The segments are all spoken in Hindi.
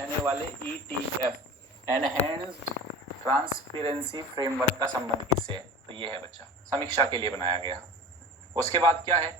रहने वाले ETF एनहेंस्ड ट्रांसपेरेंसी फ्रेमवर्क का संबंध किससे है? तो ये है बच्चा, समीक्षा के लिए बनाया गया। उसके बाद क्या है,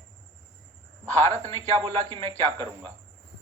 भारत ने क्या बोला कि मैं क्या करूंगा।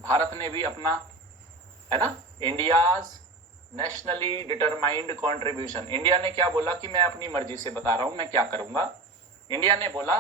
भारत ने भी अपना, है ना, India's nationally determined contribution, India ने क्या बोला कि मैं अपनी मर्जी से बता रहा हूं मैं क्या करूंगा। इंडिया ने बोला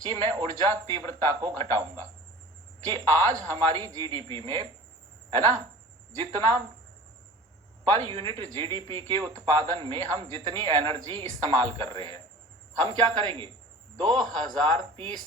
कि मैं ऊर्जा तीव्रता को घटाऊंगा, कि आज हमारी जीडीपी में, है ना, जितना पर यूनिट जीडीपी के उत्पादन में हम जितनी एनर्जी इस्तेमाल कर रहे हैं, हम क्या करेंगे 2030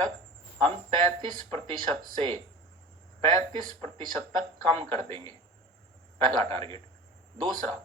तक हम 33% से 35% तक कम कर देंगे, पहला टारगेट। दूसरा,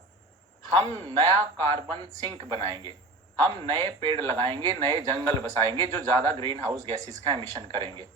हम नया कार्बन सिंक बनाएंगे, हम नए पेड़ लगाएंगे, नए जंगल बसाएंगे जो ज्यादा ग्रीन हाउस गैसेस का एमिशन करेंगे।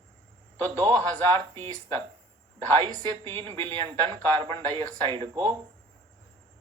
तो 2030 तक 2.5 से 3 बिलियन टन कार्बन डाइऑक्साइड को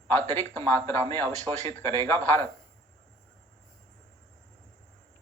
अतिरिक्त मात्रा में अवशोषित करेगा भारत।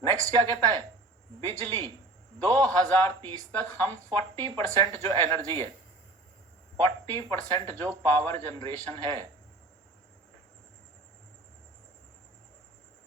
नेक्स्ट क्या कहता है, बिजली 2030 तक हम 40% जो एनर्जी है, 40% जो पावर जनरेशन है,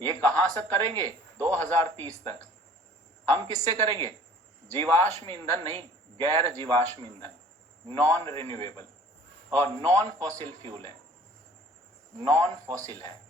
ये कहां से करेंगे 2030 तक। हम किससे करेंगे, जीवाश्म ईंधन नहीं, गैर जीवाश्म ईंधन, नॉन रिन्यूएबल और नॉन फॉसिल फ्यूल है, नॉन फॉसिल है,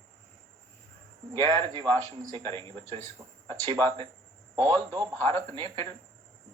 गैर जीवाश्म से करेंगे बच्चों इसको। अच्छी बात है। ऑल दो भारत ने फिर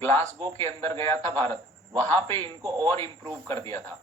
ग्लासगो के अंदर गया था भारत, वहां पे इनको और इंप्रूव कर दिया था,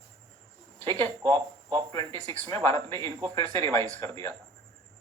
ठीक है। कॉप 26 में भारत ने इनको फिर से रिवाइज कर दिया था।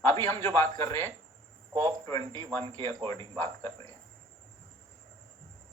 अभी हम जो बात कर रहे हैं कॉप 21 के अकॉर्डिंग बात कर रहे हैं।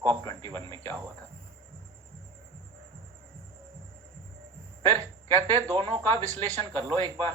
कॉप 21 में क्या हुआ था, फिर कहते हैं दोनों का विश्लेषण कर लो एक बार।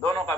दोनों का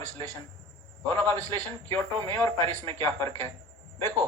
विश्लेषण क्योटो में और पेरिस में क्या फर्क है। देखो,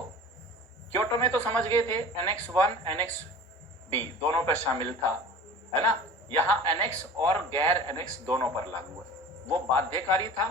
क्योटो में तो समझ गए थे एनेक्स 1 एनेक्स बी दोनों पर शामिल था, है ना। यहाँ एनेक्स और गैर एनेक्स दोनों पर लागू है। वो बाध्यकारी था,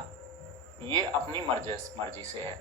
ये अपनी मर्जी से है।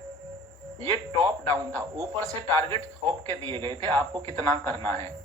ये टॉप डाउन था, ऊपर से टारगेट थोप के दिए गए थे आपको कितना करना है।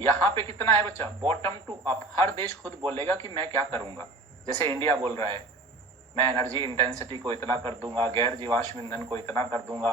यहाँ पे कितना है बच्चा, बॉटम टू अप, हर देश खुद बोलेगा कि मैं क्या करूंगा। जैसे इंडिया बोल रहा है मैं एनर्जी इंटेंसिटी को इतना कर दूंगा, गैर जीवाश्म ईंधन को इतना कर दूंगा,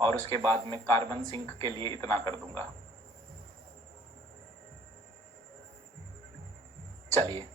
और उसके बाद में कार्बन सिंक के लिए इतना कर दूंगा। चलिए,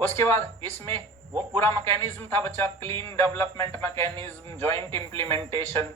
उसके बाद इसमें वो पूरा मैकेनिज्म था बच्चा, clean development mechanism, joint implementation,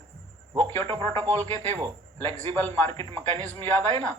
वो क्योटो प्रोटोकॉल के थे। वो फ्लेक्सिबल मार्केट मैकेनिज्म याद आए ना,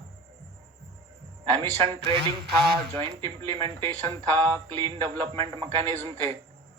एमिशन ट्रेडिंग था, जॉइंट इंप्लीमेंटेशन था, क्लीन डेवलपमेंट मैकेनिज्म थे।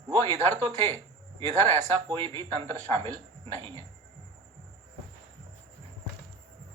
वो इधर तो थे, इधर ऐसा कोई भी तंत्र शामिल नहीं है।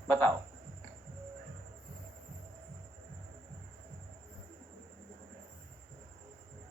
बताओ,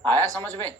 आया समझ में?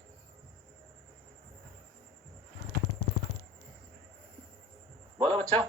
बोलो बच्चों।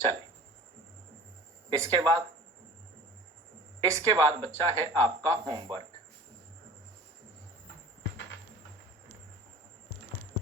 चलिए, इसके बाद बच्चा है आपका होमवर्क।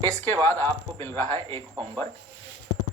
इसके बाद आपको मिल रहा है एक होमवर्क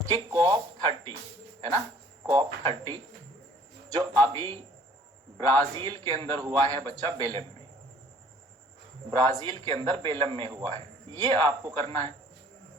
कि कॉप 30, है ना, कॉप 30 जो अभी ब्राजील के अंदर हुआ है बच्चा, बेलम में, ब्राजील के अंदर बेलम में हुआ है, ये आपको करना है।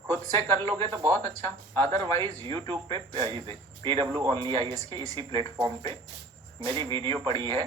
खुद से कर लोगे तो बहुत अच्छा, अदरवाइज यूट्यूब पे PW ओनली IS के इसी प्लेटफॉर्म पे मेरी वीडियो पड़ी है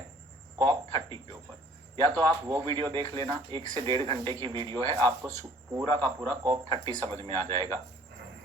कॉप 30 के ऊपर, या तो आप वो वीडियो देख लेना, 1 से 1.5 घंटे की वीडियो है, आपको पूरा का पूरा कॉप 30 समझ में आ जाएगा।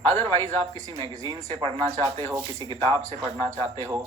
अदरवाइज आप किसी मैगजीन से पढ़ना चाहते हो, किसी किताब से पढ़ना चाहते हो,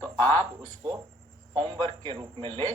तो आप उसको होमवर्क के रूप में ले,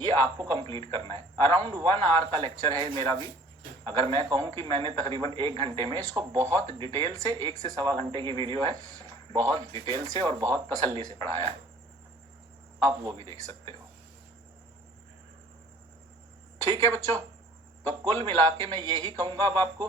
ये आपको कंप्लीट करना है। अराउंड 1 आवर का लेक्चर है मेरा भी। अगर मैं कहूं कि मैंने तकरीबन 1 घंटे में इसको बहुत डिटेल से, 1 से सवा घंटे की वीडियो है, बहुत डिटेल से और बहुत तसल्ली से पढ़ाया है, आप वो भी देख सकते हो। ठीक है बच्चों, तो कुल मिला के मैं यही कहूंगा अब आपको,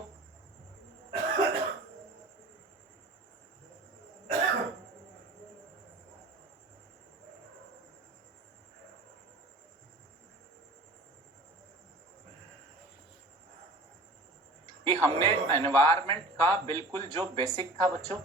कि हमने एनवायरनमेंट का बिल्कुल जो बेसिक था बच्चों,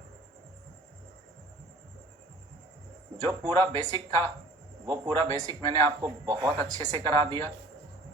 जो पूरा बेसिक था वो पूरा बेसिक मैंने आपको बहुत अच्छे से करा दिया।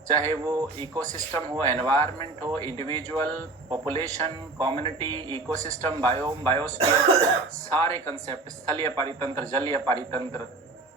चाहे वो इकोसिस्टम हो, एनवायरनमेंट हो, individual, population, community, ecosystem, biome, biosphere, सारे कंसेप्ट, स्थलीय पारितंत्र, जलीय पारितंत्र,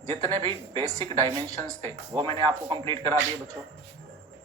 जितने भी बेसिक डायमेंशंस थे वो मैंने आपको कंप्लीट करा दिए बच्चों।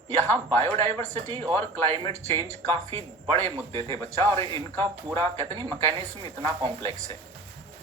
यहाँ बायोडाइवर्सिटी और क्लाइमेट चेंज काफी बड़े मुद्दे थे बच्चा, और इनका पूरा कहते नहीं मैकेनिज्म इतना कॉम्प्लेक्स है,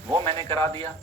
वो मैंने करा दिया।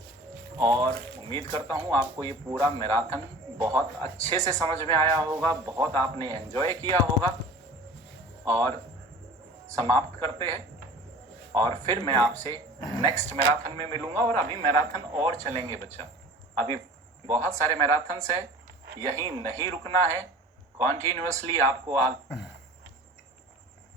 और उम्मीद करता हूँ आपको ये पूरा मैराथन बहुत अच्छे से समझ में आया होगा, बहुत आपने एंजॉय किया होगा। और समाप्त करते हैं, और फिर मैं आपसे नेक्स्ट मैराथन में मिलूंगा। और अभी मैराथन और चलेंगे बच्चा, अभी बहुत सारे मैराथन्स है, यहीं नहीं रुकना है, कॉन्टिन्यूअसली आपको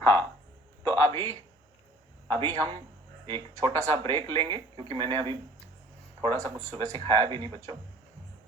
हाँ, तो अभी हम एक छोटा सा ब्रेक लेंगे, क्योंकि मैंने अभी थोड़ा सा कुछ सुबह से खाया भी नहीं बच्चों।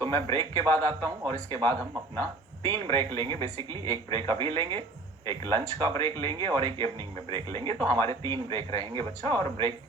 तो मैं ब्रेक के बाद आता हूं, और इसके बाद हम अपना 3 ब्रेक लेंगे बेसिकली। एक ब्रेक अभी लेंगे, एक लंच का ब्रेक लेंगे, और एक इवनिंग में ब्रेक लेंगे। तो हमारे 3 ब्रेक रहेंगे बच्चा, और ब्रेक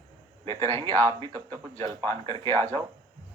लेते रहेंगे। आप भी तब तक कुछ जलपान करके आ जाओ,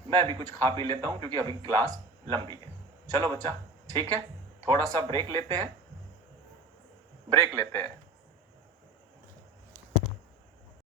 मैं भी कुछ खा पी लेता हूं, क्योंकि अभी क्लास लंबी है। चलो बच्चा, ठीक है, थोड़ा सा ब्रेक लेते हैं।